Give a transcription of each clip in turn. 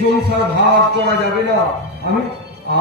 সংসার ভাগ করা যাবে না। আমি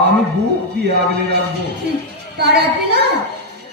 আমি বুক দিয়ে আগলে রাখবো। তার রাখবে না?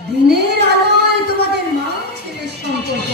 দিনের আলোয় তোমাদের মা ছেলের সম্পর্ক,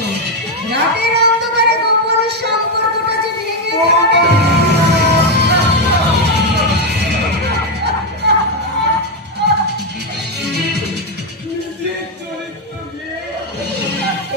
রাতের অন্ধকারে গোপনের সম্পর্কটা যে ভেঙে যাবে।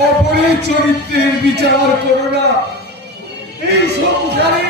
অপরের চরিত্রের বিচার করো না। এই সংসারে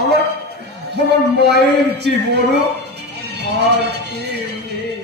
আমার আমার মায়ের চেয়ে বড় আর কেউ নেই।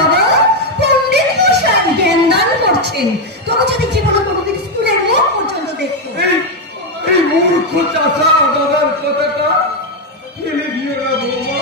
বাবা, পণ্ডিত মশাই জ্ঞান দান করছেন। তবে যদি জীবনে কোনোদিন স্কুলের মুখ পর্যন্ত দেখতো। এই মূর্খ চাষা দাদার কথাটা ফেলে দিও না বৌমা।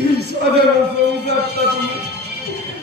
এই সাধারণ সংসারটা তুমি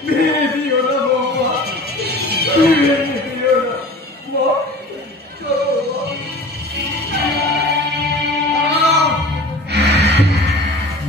ভেঙে দিও না বৌমা, ভেঙে দিও না।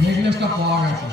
নেকলেসটা পাওয়া গেছে।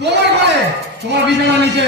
তোমার ঘরে, তোমার বিছানা নিচে।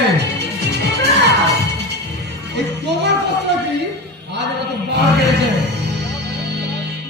তোমার প্রশ্ন কি? আজ কত বার গেছে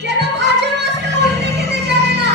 যেন ভাজা মাছের মধ্যে খেতে যাবে না।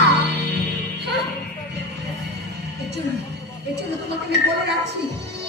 এর জন্য তোমাকে আমি বলে রাখছি,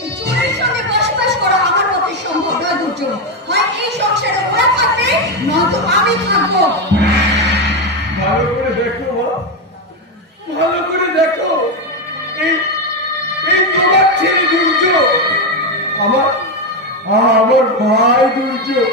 এই চোরের সঙ্গে বসবাস করা আমার পক্ষে সম্ভব নয়। দুর্যোগ হয় এই সংসারে ওরা থাকবে, নয়তো আমি থাকবো। ভালো করে দেখো মা, ভালো করে দেখো। এই তোমার ছেলে দুর্যোগ, আমার ভাই দুর্যোগ,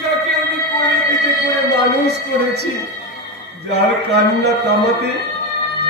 যাকে আমি কোলে পিঠে করে মানুষ করেছি, যার কান্না থামাতে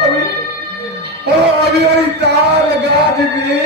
আমি ওই তাল গাছ দিয়ে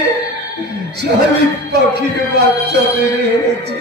শালিক পাখির বাচ্চা পেরে এনেছি,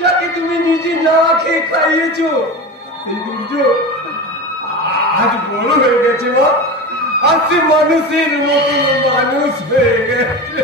যাকে তুমি নিজে না খেয়ে খাইয়েছ। সেই দুর্যোগ আজ বড় হয়ে গেছে মা, আজ সে মানুষের মতো মানুষ হয়ে গেছে।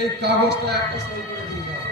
এই কাগজটা একটা সই করে দিয়ে দাও।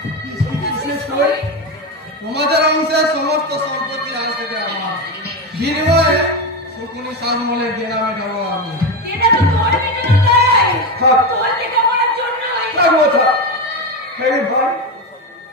তোমাদের অংশের সমস্ত সম্পত্তি আজ থেকে আমার। বিনিময়ে শকুনি শাসমলে গ্রামে যাবো আমি।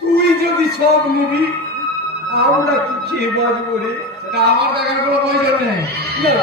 তুই যদি সব নিবি, আমরা কি খেয়ে বাঁচবো রে? সেটা আমার দেখার কোনো প্রয়োজন নেই। না,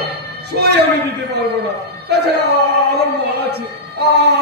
সই আমি দিতে পারবো না। তাছাড়া আমার মা আছে,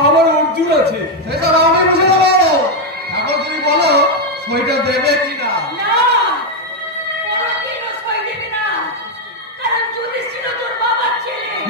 আমার অর্জুন আছে, সেসব আমি বুঝে দেবো। এখন তুমি বলো সইটা দেবে কি না?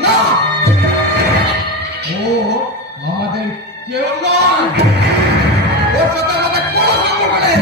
না, ও আমাদের কেউ নয়, ওর সাথে আমাদের কোনো সম্পর্ক নেই।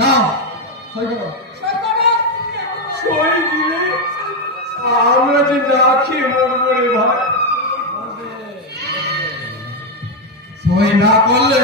না, সই করো। সই দিলে আমরা যে না খেয়ে মরবো রে ভাই। সই না করলে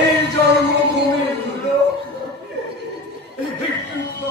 এই জন্মভূমি গুলো একটু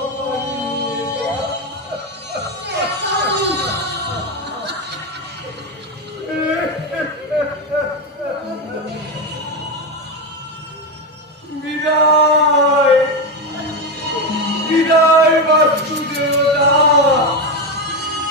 বিদায় বিদায় বাস্তুদেবতা,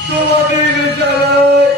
তোমাদের জানায়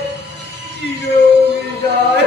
চির বিদায়।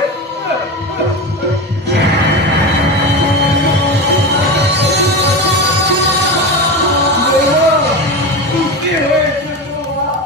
খুশি হয়েছে তোমার?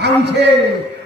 ভাঙছে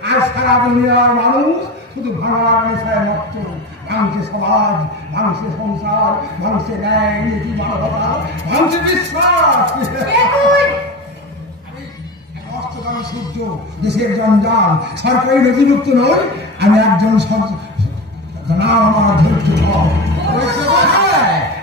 আর সারা দুনিয়ার মানুষ শুধু ভাঙার নেশায় মত্ত। ভাঙছে সমাজ, ভাঙছে সংসার, ভাঙছে ন্যায় নীতি মানবতা, ভাঙছে বিশ্বাস। অস্তগামী সূর্য, দেশের জঞ্জাল, সরকারি নথিভুক্ত নই, আমি একজন নাম আমার ধৈর্য ধর।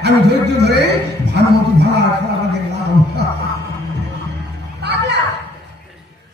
আমি ধৈর্য ধরে ভানুমতি ভাঙার খেলা দেখলাম।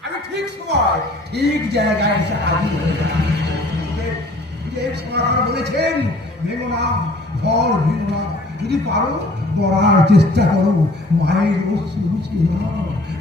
আমি ঠিক সময় ঠিক জায়গায় এসে হাজির হয়ে গেলাম। সরকার বলেছেন ভেঙো না, ঝড় ভেঙো না, যদি পারো করার চেষ্টা করো, মায়ের অশ্রু মুছিয়ে না,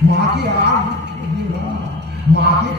মাকে আর দুঃখ দিও না, মাকে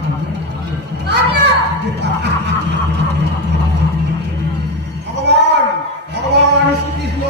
ভগবান ভগবান শ্রীকৃষ্ণ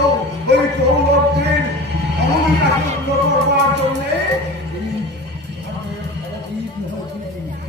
ওই কৌরবদের অহংকারকে উন্নত করবার জন্যে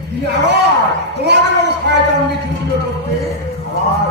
তিনি আবার তোমাদের মতো শয়তানকে চূর্ণ করতে আবার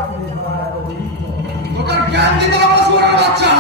তোদের জ্ঞান দিতে আমার সুরের বাচ্চা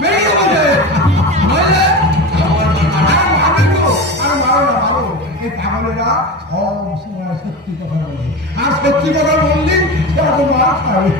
বেরিয়ে বলে নইলে আর মারো না মারো। এই পাগলেরা সব সময় সত্যি কথা বলে, আর সত্যি কথা বললেই সেটা তো মার খাবে।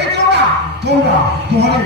এই তোমরা তোমরা তোমাদের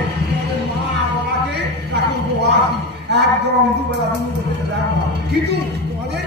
মা বাবাকে তাকে উপবাসী একদম দুবেলা দুটো খেতে দেখো না, কিন্তু তোমাদের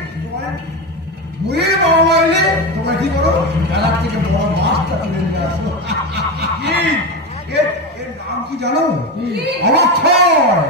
বইয়ে বাবা এলে তোমরা কি করো, মেলার থেকে বড় মাছটা তুলে নিয়ে আসো। এর নাম কি জানো? অবক্ষয়।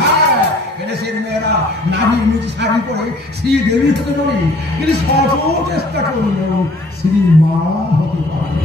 হ্যাঁ, এদেশের মেয়েরা নাভির নিচে শাড়ি পরে শ্রী দেবী হতে পারে, কিন্তু শত চেষ্টা করলেও শ্রী মা হতে পারে।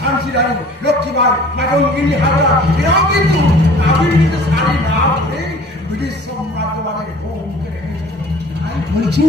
ঝাঁসিরানী, লক্ষ্মীবাই, মাতঙ্গিনী হাজরা এরাও কিন্তু নাভির নিচে শাড়ি না পরে ব্রিটিশ সাম্রাজ্যবাদের হোম কেড়ে নিয়েছে। আমি বলছি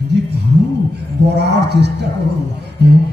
যদি পারো করার চেষ্টা করো,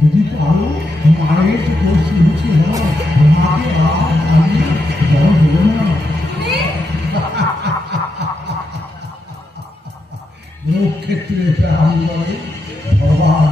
যদি পারো মায়ের কষি মুছে দাও, মাকে আর আমি বড় দেবো না। ক্ষেত্রে আমি বলে ভগবান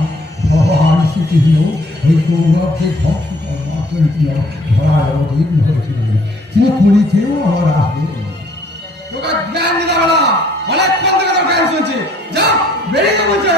ভগবান শ্রীকৃষ্ণ ওই গৌরবকে ধ্বংস করবার জন্য ধরা অবতীর্ণ হয়েছিলেন। তিনি কলিতেও আমার আসবে। তোকে জ্ঞান দিতে হবে না, অনেকক্ষণ থেকে তোর জ্ঞান শুনছি, যা বেরিয়ে বলছে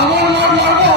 এমন মার মারবো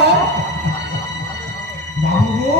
বাবু গো।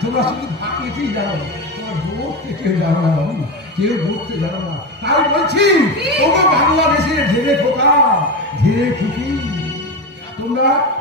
তোমরা শুধু ভাবতেই জানো, তোমার ভোটকে কেউ জানো না বাবু, কেউ ভোটতে জানো না। তাই বলছি তোমার বাংলাদেশের ধীরে খোকা ধীরে খুকি,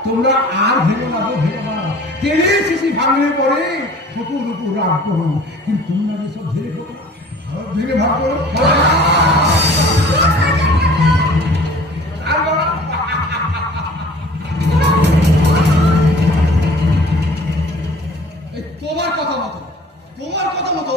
তোমরা আর ভেঙো না, ভেঙো না। তেলে শিশি ভাঙলে পরে ঠকুর উপর রাগ করো, কিন্তু তোমরা যেসব ধীরে খোকা ভারত ভেঙে ভাগ করো। তোমার কথা মতো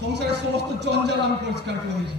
সংসারের সমস্ত জঞ্জাল আমি পরিষ্কার করে দিয়েছি,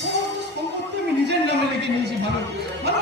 সমস্ত সম্পত্তি আমি নিজের নামে লিখে নিয়েছি। ভালো ভালো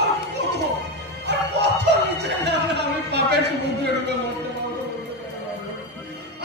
আর কত নিজের নামে আমি পাপের সমুদ্রে ঢুকে মরতে পারবো,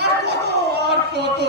আর কত আর কত।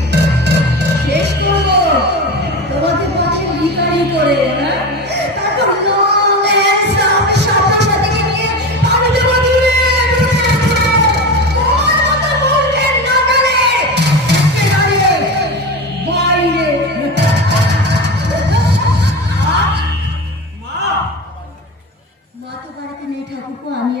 আমি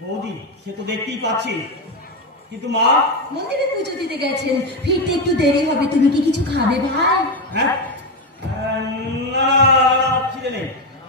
বৌদি সে তো দেখতেই পাচ্ছি, কিন্তু মা মন্দিরে পুজো দিতে গেছেন, ফিরতে একটু দেরি হবে। তুমি কি কিছু খাবে ভাই? হ্যাঁ না খিদে নেই।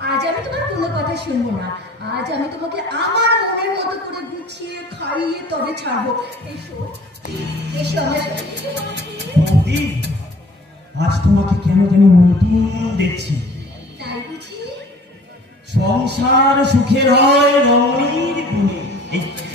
আজ আমি তোমার কোনো কথা শুনবো না। আজ আমি তোমাকে আমার মনের মতো করে গুছিয়ে খাইয়ে তবে ছাড়বো। এসো এসো আমার বৌদি আজ তোমাকে কেন জানি নতুন দেখছি। তাই বুঝি? সংসার সুখের হয় রমণীর গুণে,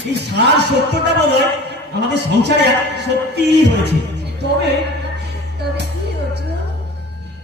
এই সার সত্যটা বোধহয় আমাদের সংসারে সত্যি হয়েছে। তবে তবে কি অর্জুন?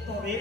তবে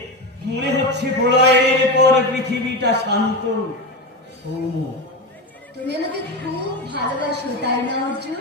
মনে হচ্ছে প্রলয়ের পর পৃথিবীটা শান্ত সৌম্য। তুমি আমাকে খুব ভালোবাসো তাই না অর্জুন?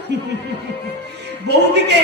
বৌদিকে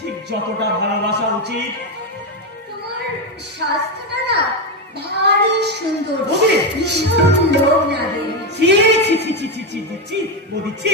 ঠিক যতটা ভালোবাসা উচিত। তোমার স্বাস্থ্যটা না ভারী সুন্দর, বৌদি! ভীষণ লোভ লাগে। ছি ছি ছি ছি ছি ছি ছি ছি বৌদি ছি,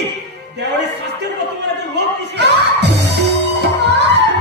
দেওয়ালের স্বাস্থ্যের মতো মানে তো লোক কিসে?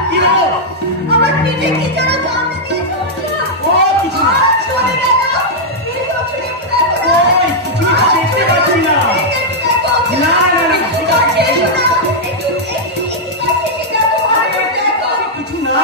কি লোক? আমার পিঠে কি যেন কামড়ে দিয়েছে অর্জুন। ও কিছু না। চলে গেল। এই অর্জুন একটু দেখো না। ওই কিছু দেখতে পাচ্ছি না। একটু দেখো। না, না, না, একটু কাছে এসো না। একটু কাছে এসে দেখো, একটু দেখো। কিছু না।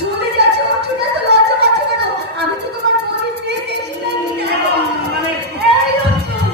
চলে যাচ্ছে অর্জুন, এত লজ্জা পাচ্ছ কেন? আমি তো তোমার বউকে বিয়ে দিয়েছিলাম। দেখো। মানে এই অর্জুন,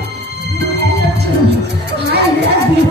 I love you.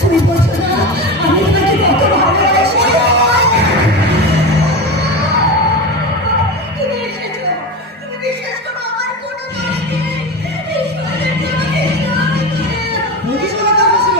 তুমি বলছো না আমি তোমাকে কত ভালোবাসি? তুমি এসেছো, তুমি বিশ্বাস করো আমার কোনো দোষ নেই। ঈশ্বরের দোষে আমি বৌদি শোনা কথা ছিল।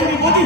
তুমি বৌদি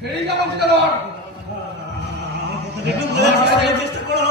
ফেরি যা বলছি তোমার। চেষ্টা করো।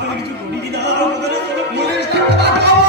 আমি কিছু করিনি দাদা। পুলিশ ডাকতে পাঠাবো।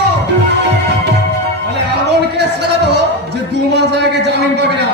তাহলে এমন কেস সাজাবো যে 2 মাস আগে জামিন পাবি না।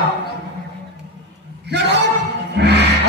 Get out!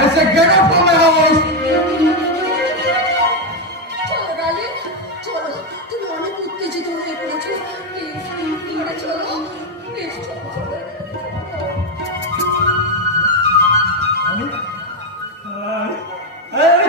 I say get out from my house! চলো ডার্লিং, চলো। তুমি অনেক উত্তেজিত হয়ে পড়েছো। প্লিজ চলো, প্লিজ চলো।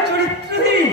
চরিত্রহীন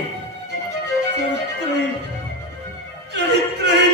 চরিত্রহীন চরিত্রহীন।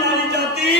নারী জাতি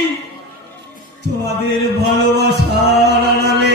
তোমাদের ভালোবাসার আড়ালে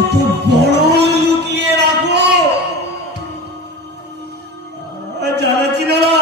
এত বড় লুকিয়ে রাখো, জানা ছিল না।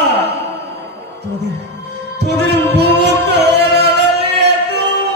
তোদের মমতার আড়ালে এত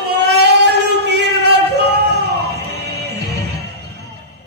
মায়া লুকিয়ে রাখো,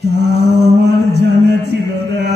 তা আমার জানা ছিল না।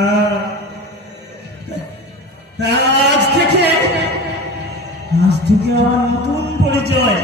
আজ থেকে আমার নতুন পরিচয়।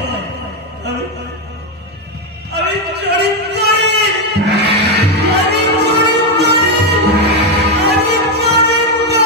আমি চরিত্রহীন। আমি চরিত্রহীন। আমি চরিত্রহীন।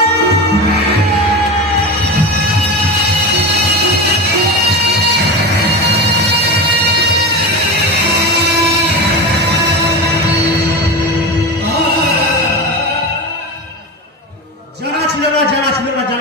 জানা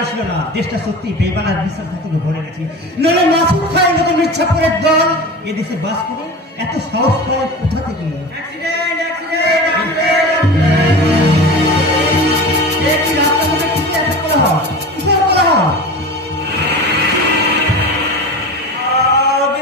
ছিল না দেশটা সত্যি বেবানার বিশ্বাসঘাতকে ভরে গেছে। নইলে মাসুদ খায়ের মতো মির্জাপুরের দল এদেশে বাস করে এত সাহস পায় কোথা থেকে?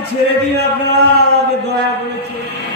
ছেড়ে দিন আপনারা, আগে দয়া করে ছেড়ে দিন।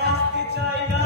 বাঁচতে চাই না।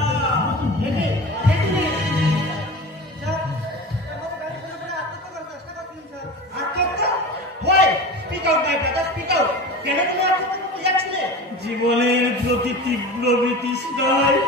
জীবনের প্রতি তীব্র বিতৃষ্ণায়,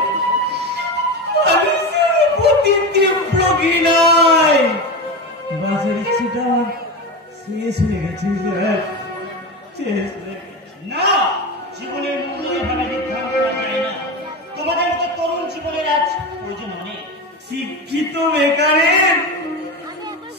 মানুষের প্রতি তীব্র ঘৃণায় বাঁচার ইচ্ছেটা শেষ হয়ে গেছে স্যার, শেষ হয়ে গেছে। না, জীবনের মূল্য এভাবে নির্ধারণ করা যায় না। তোমাদের মতো তরুণ জীবনের আজ প্রয়োজন অনেক। শিক্ষিত বেকারের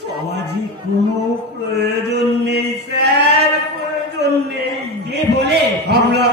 সমাজে কোনো প্রয়োজন নেই স্যার, প্রয়োজন নেই। কে বলে? আমরা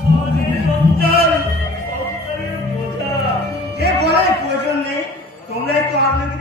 সমাজের সন্তান, সন্তানের বোঝা। কে বলে প্রয়োজন নেই? তোমরাই তো আপনাদের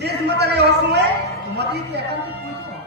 দেশ মাতার এই অসময়ে তোমাদেরই তো একান্ত প্রয়োজন।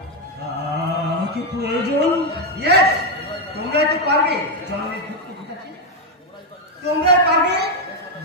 আমাকে প্রয়োজন? ইয়েস, তোমরাই তো পারবে জন্মের দুঃখ ঘটাতে, তোমরাই পারবে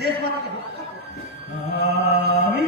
দেশ মাতাকে রক্ষা করতে। আমি?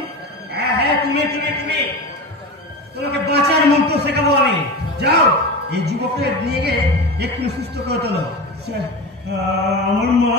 হ্যাঁ, তুমি তোমাকে বাঁচার মন্ত্র শেখাবো আমি। যাও, এই যুবকের নিয়ে গিয়ে একটু সুস্থ করে তোলো। আমার মা,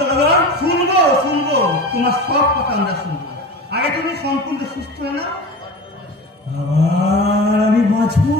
দাদা, শুনবো তোমার সব কথা আমরা শুনবো। আগে তুমি সম্পূর্ণ সুস্থ হয়ে না, আবার আমি বাঁচবো।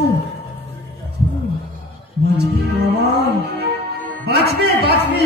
বাঁচবে।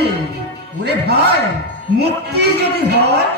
ওরে ভাই, মুক্তি যদি হয়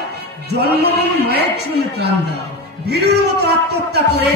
জন্মভূমি মায়ের ছুঁয়ে প্রাণ দাও। ভীরুর মতো আত্মহত্যা করে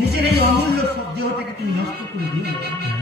নিজের এই অমূল্য দেহটাকে তুমি নষ্ট করে দিও।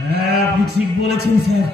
হ্যাঁ, আপনি ঠিক বলেছেন স্যার,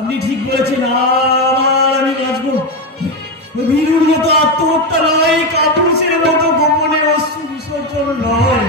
আপনি ঠিক বলেছেন। আবার আমি বাঁচবো। ভীরুর মতো আত্মহত্যা নয়, কাপুরুষের মতো গোপনে অশ্রু বিসর্জন নয়।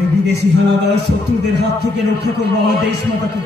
এই বিদেশি হানাদার শত্রুদের হাত থেকে রক্ষা করবো আমার দেশ মাতাকে,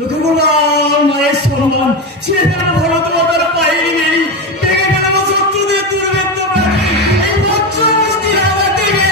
রক্ষা করবো আমার মায়ের সম্মান। ছেড়ে ফেলবো ভারত মাতার পায়ের নেই, ভেঙে ফেলবো শত্রুদের দুর্বৃত্ত প্রাণী। এই বজ্রবৃষ্টির আঘাত থেকে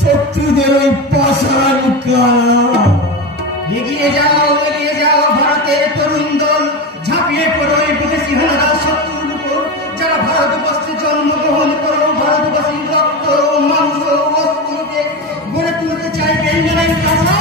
শত্রুদের ওই পাষাণ কারা। এগিয়ে যাও ভারতের তরুণ দল, ঝাঁপিয়ে পড়ো এই বিদেশি হানাদার শত্রুর উপর। যারা ভারতবর্ষে জন্মগ্রহণ করো, ভারতবাসীর রক্ত, মাংস, অস্ত্রকে গড়ে তুলতে চাই বেঙ্গলের কাছে।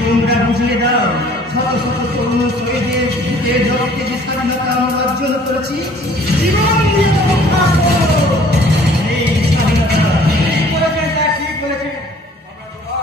তোমরা বুঝলে দাও, শত তরুণ শহীদের বুকের রক্তে যে স্বাধীনতা আমরা অর্জন করেছি, জীবন দিয়ে রক্ষা করো এই স্বাধীনতা। ঠিক বলেছেন।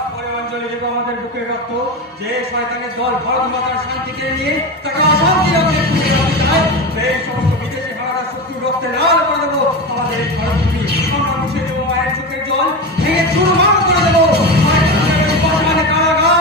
আমরা অঞ্চলে দেবো আমাদের বুকের রক্ত। যে শয়তানের দল ভারত মাতার শান্তি কেড়ে নিয়ে তাকে অশান্তি রাখতে চায়, সেই সমস্ত বিদেশি হানাদার শত্রু রক্তে লাল করে দেবো আমাদের এই ভারত ভূমি। আমরা মুছে দেবো মায়ের চোখের জল, ভেঙে চুরমার করে দেবো মায়ের কারাগার।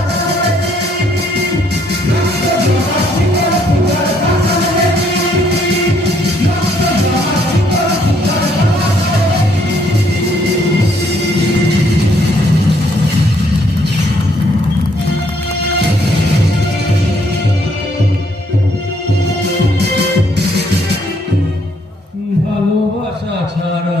ভালোবাসা ছাড়া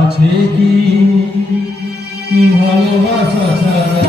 আছে কি? ভালোবাসা ছাড়া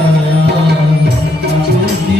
আছে কি?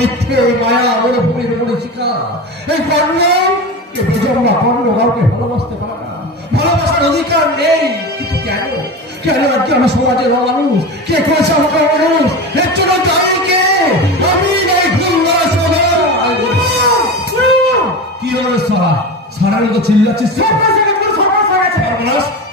মিথ্যে মায়া বলে ভূমির উপরে শিখা এই কর্ণ কর্ণ কাউকে ভালোবাসতে পারে না, ভালোবাসার অধিকার নেই। কিন্তু কেন আজকে আমি সমাজের মানুষ? কে করেছে আমাকে মানুষ? এর জন্য দায়ী কে? আমি কি হলো সারা সারার মতো চিল্লাচ্ছিস?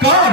কার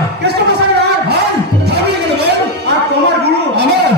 আর তোমার গুরু আমার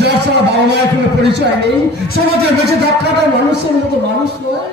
যার সারা বাবা মায়ের কোনো পরিচয় নেই, সমাজে বেঁচে থাকাটা মানুষের মতো মানুষ নয়,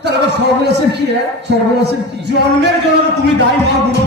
তাহলে আবার সর্বনাশের কি? সর্বনাশের কি? জন্মের জন্য তো তুমি দায়ী মা গুরু।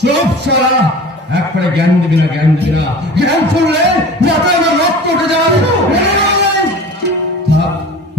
চুপ সারা, একবারে জ্ঞান দিবি না, জ্ঞান দিবি না। জ্ঞান শুনলে মাথায় আমার রক্ত উঠে যাবে।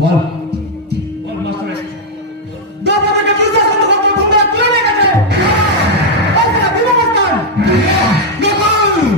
বল বল মাস্টার, দ্রৌপদীকে দুঃশাসন করতে তোমরা তুলে নিয়ে গেছে।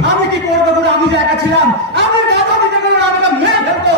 আমি কি করবো গুরু? আমি যে একা ছিলাম, আমি রাজা দিতে গেলে আমাকে মেরে ফেলতো।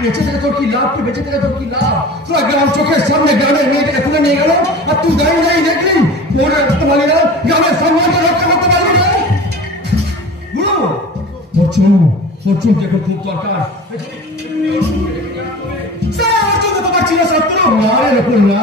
বেঁচে থেকে তোর কি লাভ? তুই বেঁচে থেকে তোর কি লাভ? তোরা গ্রাম চোখের সামনে গ্রামের মেয়েটাকে তুলে নিয়ে গেল, আর তুই দাঁড়িয়ে দাঁড়িয়ে দেখলি মনে রাখতে পারলি না, গ্রামের সম্মানকে রক্ষা করতে পারলি না। গুরু অর্জুন, অর্জুন দেখো খুব দরকার। স্যার, অর্জুন তো তোমার ছিল শত্রু। না রে নকুল না,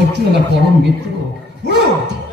অর্জুন আমার পরম মিত্র। গুরু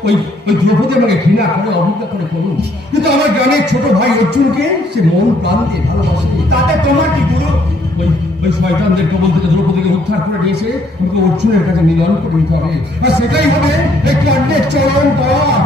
ওই দ্রৌপদী আমাকে ঘৃণা করে, অবজ্ঞা করে করুন, কিন্তু আমার গ্রামের ছোট ভাই অর্জুনকে সে মন প্রাণ দিয়ে ভালোবাসে। তাতে তোমার কি গুরু? ওই শয়তানদের কবল থেকে দ্রৌপদীকে উদ্ধার করে দিয়েছে, আমাকে অর্জুনের কাছে মিলন করে দিতে হবে, আর সেটাই হবে এই কাণ্ডের চরম পথ।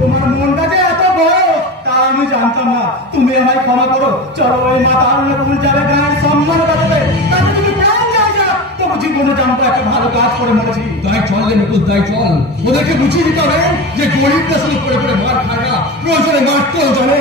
তোমার মনটা যে এত বড় তা আমি জানতাম না। তুমি আমায় ক্ষমা করো। চলো ওই মাতা অন্নপূর্ণ যাবে, গায়ের সম্মান বাড়বে। তাতে তুমি প্রাণ যাও যা, তবু জীবনে জানবো একটা ভালো কাজ করে মরেছি। তাই চল রে নকুল, তাই চল। ওদেরকে বুঝিয়ে দিতে হবে যে গরিবটা শুধু করে করে মার খায় না, প্রয়োজনে মারতেও জানে।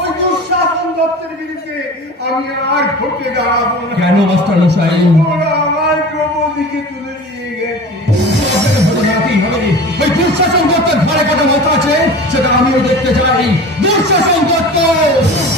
ওই দুঃশাসন দপ্তরের বিরুদ্ধে আমি আর ভোটে দাঁড়াবো না। কেন মাস্টার মশাই? ওরা আমার দ্রৌপদীকে তুলে নিয়ে গেছে। ওই দুঃশাসন দত্তের ঘরে কত মাথা আছে সেটা আমিও দেখতে চাই। দুঃশাসন দত্ত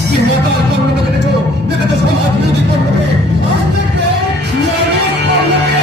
কি মাতার কর্মকে দেখেছো? দেখেছো সমাজ বিরোধী কর্মকে, আজ দেখবে মানুষ কর্মকে।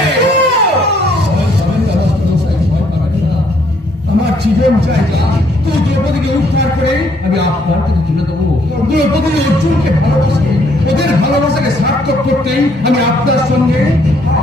আমার জীবন চাই যা, তুই দ্রৌপদীকে উদ্ধার করে আমি আপনার কাছে তুলে দেবো। দ্রৌপদী অর্জুনকে ভালোবাসে, ওদের ভালোবাসাকে সার্থক করতেই আমি আপনার সঙ্গে,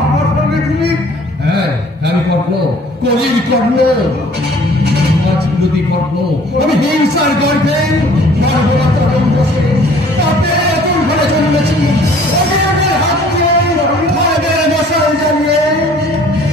আমার সঙ্গে তুমি হ্যাঁ আমি কর্ম করির কর্ম, সমাজ বিরোধী কর্ম। আমি হিংসার গর্ভে মানবতার বসে তাতে নতুন ঘরে জন্মেছি। ওদের হাত দিয়ে ভাইদের মশাল জ্বালিয়ে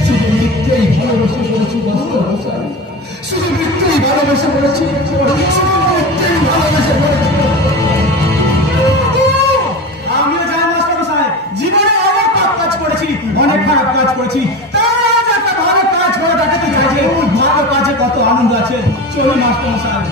শুধু মৃত্যুই ভালোবেসে করেছি মাস্টার মশাই, শুধু মৃত্যুই ভালোবেসে করেছি, শুধু মৃত্যুই ভালোবেসে করেছি। আমিও জানি মাস্টার মশাই, জীবনে অনেক পাপ কাজ করেছি, অনেক খারাপ কাজ করেছি। তার আজ একটা ভালো কাজ করে দেখাতে চাইছে। ভালো কাজে কত আনন্দ আছে। চলুন মাস্টার মশাই।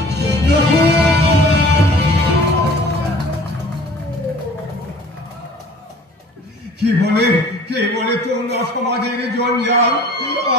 কে বলে তোমরা সমাজের জঞ্জাল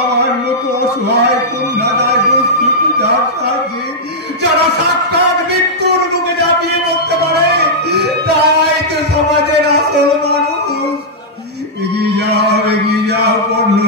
আমার মতো অসহায় কন্যাদায় বস্তু পূজার সাহায্যে যারা সাক্ষাৎ মৃত্যুর মুখে ঝাঁপিয়ে পড়তে পারে, তাই তো সমাজের আসল মানুষ। এগিয়ে যাও পণ্য,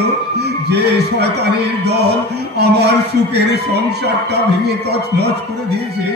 যে শয়তানের দল আমার সুখের সংসারটা ভেঙে তছনছ করে দিয়েছে,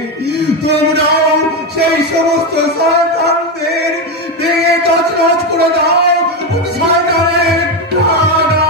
তোমরাও সেই সমস্ত শয়তানদের ভেঙে তছনছ করে দাও। শয়তানের ঠাডা।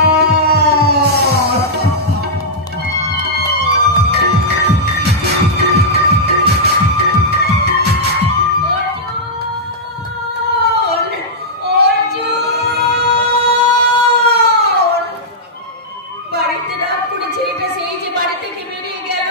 বাড়িতে রাত করে ছেলেটা সেই যে বাড়ি থেকে বেরিয়ে গেল,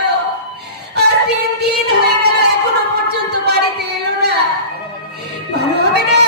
আর 3 দিন হয়ে গেল এখনো পর্যন্ত বাড়িতে এলো না। ভালো হবে না,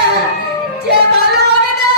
যে ভালো হবে না,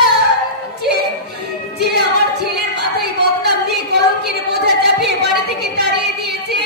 যে আমার ছেলের মাথায় বদনাম দিয়ে কলঙ্কের বোঝা চাপিয়ে বাড়ি থেকে তাড়িয়ে দিয়েছে,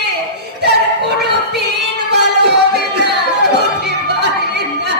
তার কোনো দিন ভালো হবে না, হতে পারে না।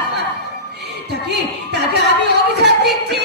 তাকে আমি অভিশাপ দিচ্ছি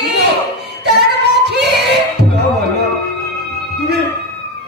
তার মুখে।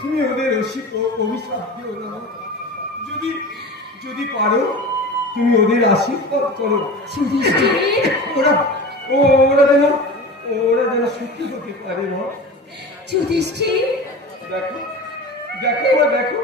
তুমি ওদের অভিশাপ দিও না। যদি পারো তুমি ওদের আশীর্বাদ করো। ওরা যেন সত্যি হতে পারে না। যুধিষ্ঠির, দেখো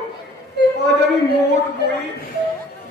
আজ আমি মোট বই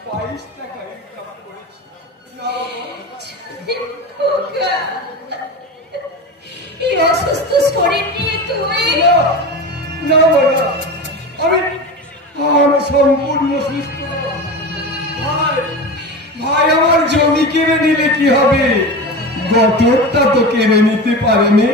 22 টাকা ইনকাম করেছি। খোকা, এই অসুস্থ শরীর নিয়ে তুই? না বাবা, আমি সম্পূর্ণ সুস্থ। ভাই আমার জমি কেড়ে নিলে কি হবে? গতরটা তো কেড়ে নিতে পারেনি।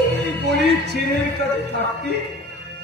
এই গরিব ছেলের কাছে থাকতে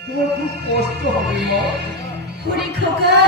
তোমার খুব কষ্ট হবে মা। ওরে খোকা,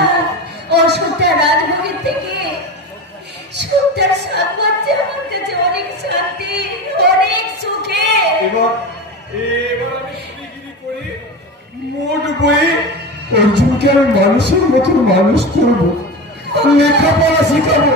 অসুখটা রাজভোগের থেকে সুখটার স্বাদ পাচ্ছে আমার কাছে অনেক শান্তি, অনেক সুখে। এবার আমি গিরি করি মোট বই অর্জুনকে আমি মানুষের মতো মানুষ করবো, লেখাপড়া শেখাবো,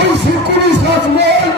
ওই শুকুরি শাসমল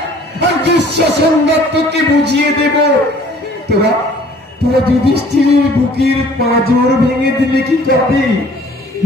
আর দুঃশাসন দত্তকে বুঝিয়ে দেব। তোরা যুধিষ্ঠিরের বুকের পাঁজর ভেঙে দিলে কি হবে?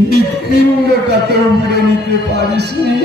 হৃৎপিণ্ডটা তো মেরে নিতে পারিসনি।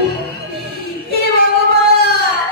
হে ভগবান,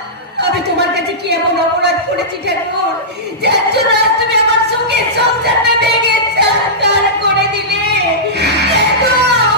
আমি তোমার কাছে কি এমন অপরাধ করেছি ঠাকুর, যার জন্য আজ তুমি আমার সুখের সংসারটা ভেঙে ছাড়খাড় করে দিলে? কেন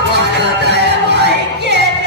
বলো দয়াময়, কেন?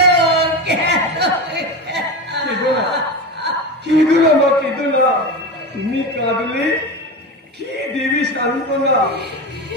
কেঁদো না মা, কেঁদো না। তুমি কাঁদলে কে দেবী সান্ত্বনা,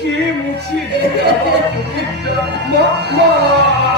কে মুছিয়ে দেবে আমার চোখেরটা? মা, মা,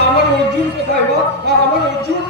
আমার অর্জুন কোথায় মা? আমার অর্জুন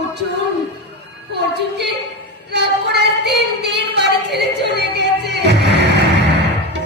অর্জুন, অর্জুন যে রাগ করে 3 দিন বাড়ি ছেড়ে চলে গেছে।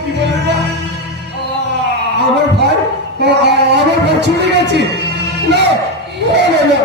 কি বলে মা? আমার ভাই চলে গেছে? না না না,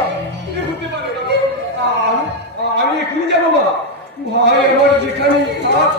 এ হতে পারে না। আমি এখনই যাবো মা। ভাই আমার যেখানে থাক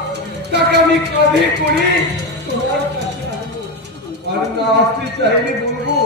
তাকে আমি কাঁধে করি তোমার কাছে আসবো। আর না আসতে চাইলে বলবো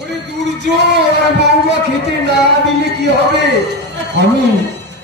ওরে দুর্যোগ, আর বৌমা খেতে না দিলে কি হবে?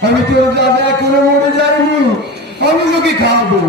আমি তোর দাদা এখনো মরে যাইনি, আমি তোকে খাওয়াবো,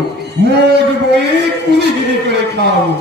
মোট বই কুলিগিরি করে খাওয়াবো।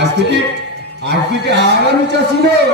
আজ থেকে আর আমি চাষি নয়,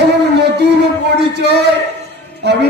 আমার নতুন পরিচয়, আমি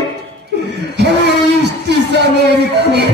স্টেশনের কুলি।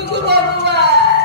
ওগো ভগবান,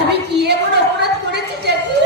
আমি কি এমন অপরাধ করেছি ঠাকুর?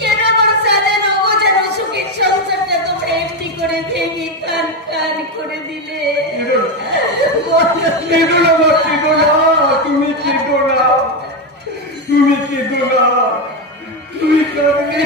কেন আমার সাজানো গোছানো সুখের সংসারটা তোমরা এমনি করে ভেঙে খান করে দিলে? কেঁদো না মা, কেঁদো না, তুমি কেঁদো না, তুমি কেঁদো না। তুমি কাঁদলে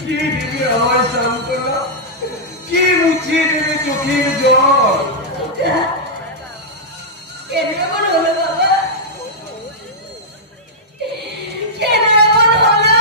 কে দেবে আমার সান্ত্বনা, কে মুছিয়ে দেবে চোখের জল? কেন এমন হলো বাবা? কেন এমন হলো?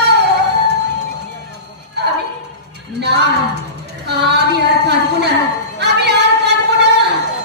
আমি আর কাঁদবো না, আমি আর কাঁদবো না।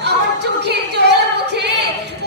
আমার চোখের জল মুছে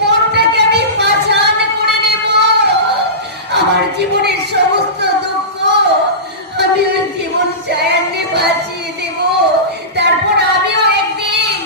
মনটাকে আমি পাষাণ করে নেব। আমার জীবনের সমস্ত দুঃখ আমি ওই জীবন সায়ান্নে ভাসিয়ে দেব। তারপর আমিও একদিন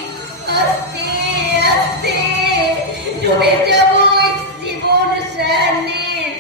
আস্তে আস্তে ডুবে যাব ওই জীবন সায়ান্নের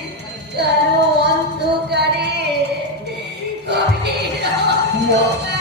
কালো অন্ধকারে। গভীর অন্ধকারে।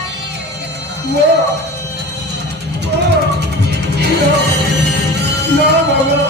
না বাবা,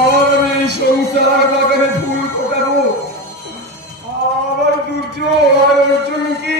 আবার আমি এই সংসার বাগানে ফুল ফোটাবো, আবার দুর্যোগ আর অর্জুনকে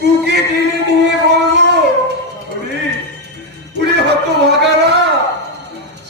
বুকে টেনে নিয়ে বলবো উড়ি হত ভাগারা,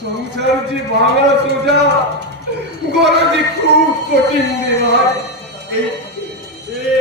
সংসার যে ভাঙা সোজা, গড়া যে খুব কঠিন রে ভাই।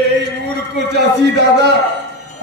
এই মূর্খ চাষি দাদা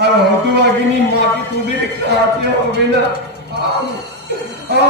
আর হতভাগিনী মাকে তোদের খাওয়াতে হবে না,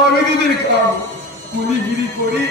আমি তোদের খাবো, কুলিগিরি করে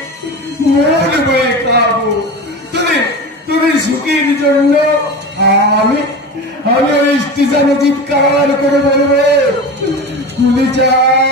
মন বয়ে খাবো। তোদের সুখের জন্য আমি ওই স্টেশনে চিৎকার করে বলবো, কুলি চাই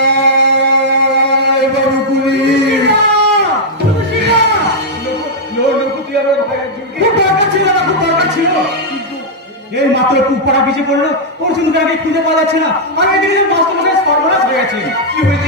বাবু, কুলি। তুই আমার ভাই খুব দরকার ছিল না, খুব দরকার ছিল, কিন্তু এই মাত্র পুপারা পিছিয়ে পড়লো, অর্জুনকে আগে খুঁজে পাওয়া যাচ্ছে না। আর এদিকে মাস্টারমশাই সর্বনাশ হয়ে গেছে। কি হয়েছে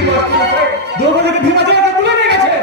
দ্রৌপদীকে ভীমাচরণে তুলে নিয়ে গেছে।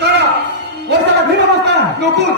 কারা? ওই তারা ভীমা মাস্টার নকুল,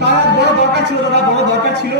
তার বড় দরকার ছিল, দাদা বড় দরকার ছিল।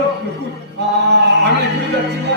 আমি এখনই যাচ্ছি না,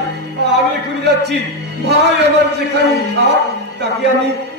আমি এখনই যাচ্ছি। ভাই আমার যেখানে থাক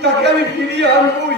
তাকে আমি ফিরিয়ে আনবই।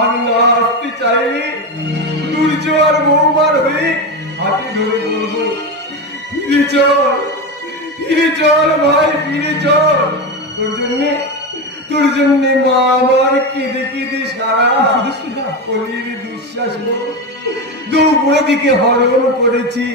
আর না আসতে চাইলে দুর্যোগ আর বৌমার হয়ে হাতে ধরে বলবো, ফিরে চল ভাই, ফিরে চল। তোর জন্যে মা আমার কেঁদে কেঁদে সারা অলির দুঃশ্বাস দ্রৌপদীকে হরণ করেছি।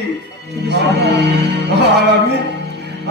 আর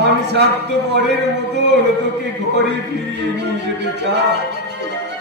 আমি স্বার্থপরের মতন তোকে ঘরে ফিরিয়ে নিয়ে যেতে চাই।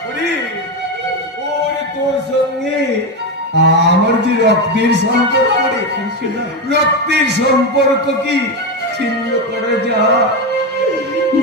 ওরে তোর তোর সঙ্গে আমার যে রক্তের সম্পর্ক রে, রক্তের সম্পর্ক কি ছিন্ন করে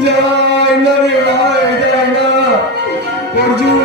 যায় না রে ভাই, যায় না। অর্জুন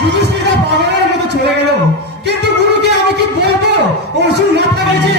যুধিষ্ঠিরা পাগলের মতো চলে গেল, কিন্তু গুরুকে আমি কি বলবো? অর্জুন মাথা গেছে,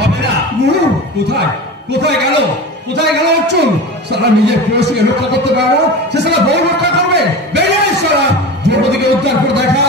হবে না। গুরু কোথায় কোথায় গেল, কোথায় গেল অর্জুন? সারা নিজের প্রেয়সীকে রক্ষা করতে পারে না, সে সারা বউ রক্ষা করবে? বেরিয়ে সারা দ্রৌপদীকে উদ্ধার করে দেখা।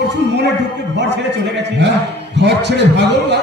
অর্জুন মনে ঢুকে ঘর ছেড়ে চলে গেছে। হ্যাঁ, ঘর ছেড়ে ভাগল না?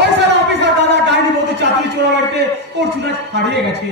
ওই সারা অফিসার দাদা ডাইনি বলতে চাকরি চোরা বাড়িতে অর্জুন আজ হারিয়ে গেছে।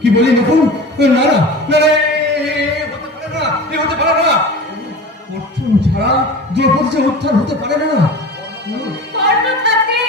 কি বললি নকুল? না না না রে, হতে পারে না। অর্জুন ছাড়া দ্রৌপদী যে উদ্ধার হতে পারে না। কর্ণ থাকতে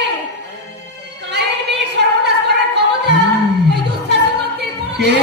কায়ের মেয়ে সর্বনাশ করার ক্ষমতা ওই দুঃশাসকের কোনো কে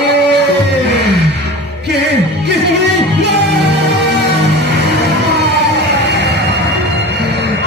কে কে তুমি?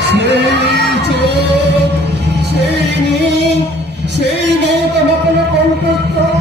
সেই চোখ, সেই মুখ, সেই মুখ আমার কোনো কণ্ঠস্বর।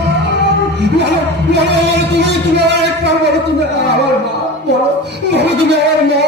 তুমি আমার একটা বলো, তুমি আমার মা, বলো বলো তুমি আমার মা।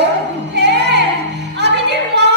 হ্যাঁ, আমি যে মা।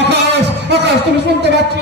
আকাশ আকাশ তুমি শুনতে পাচ্ছ?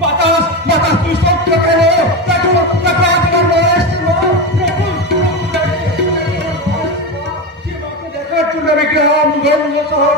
বাতাস বাতাস তুমি সত্য কেন? দেখো দেখো তোমার মা এসছে, মা দেখার জন্য আমি গ্রাম গঞ্জ শহর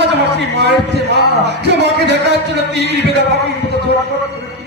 আজ আমার সেই মায়ের যে মা, সে মাকে দেখার জন্য তীর বেদা পাখির মতো ধরা করা করেছি।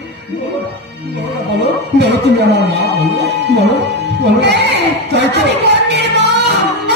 বলো বলো তুমি আমার মা, বলো বলো বলো। হ্যাঁ, তাই তো আমি কর্ণের মা,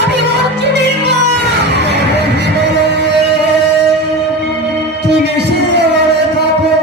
আমি অর্জুনের মা। তুমি শিরে থাকো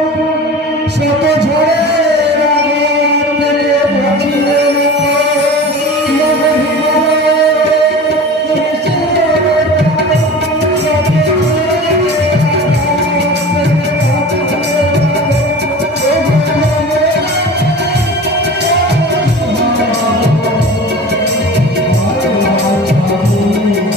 শত ঝড়ের আঘাত থেকে বাঁচিয়ে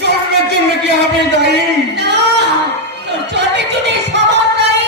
জন্মের জন্য কি হবে দায়ী? না, তোর জন্মের জন্য সবার নাই।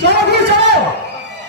চলো গুরু চলো।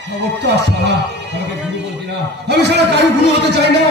খবরদার সারা আমাকে গুরু বলবি না, আমি সারা কারো গুরু হতে চাই না।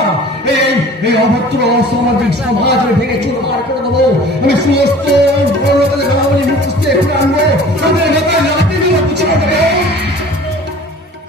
এই এই অভদ্র অসামাজিক সমাজ ভেঙে চুরমার করে দেবো। আমি সমস্ত বড়লোকের নামাবলী মুখস্থ করে আনবো, তাদের নেতায় লাঠিগুলো বুঝে দেবো।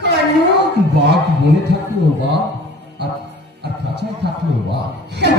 কর্ণ, বাঘ বনে থাকলেও বাঘ, আর আর কাঁচায় থাকলেও বাঘ।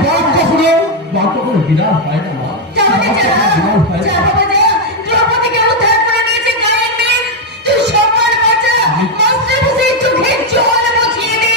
বাঘ কখনো বিড়াল হয় না মা। যাবে যা, বিড়াল হয় যা না। বাবা যা। দ্রৌপদীকে উদ্ধার করে নিয়েছে গায়ের মেয়ে, তুই সবার বাঁচা। বসে বসে চোখের জল মুছিয়ে দে।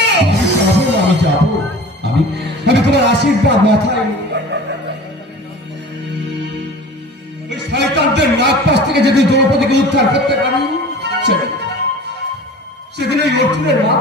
আমি যাবো, আমি তোমার আশীর্বাদ মাথায়। ওই শয়তানদের নাক পাশ থেকে যদি দ্রৌপদীকে উদ্ধার করতে পারি, সেদিন এই অর্জুনের নাম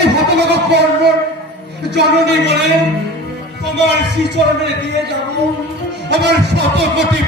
এই হতভাগা কর্ণ জননী বলে তোমার শ্রীচরণে দিয়ে যাব আমার 100 কোটি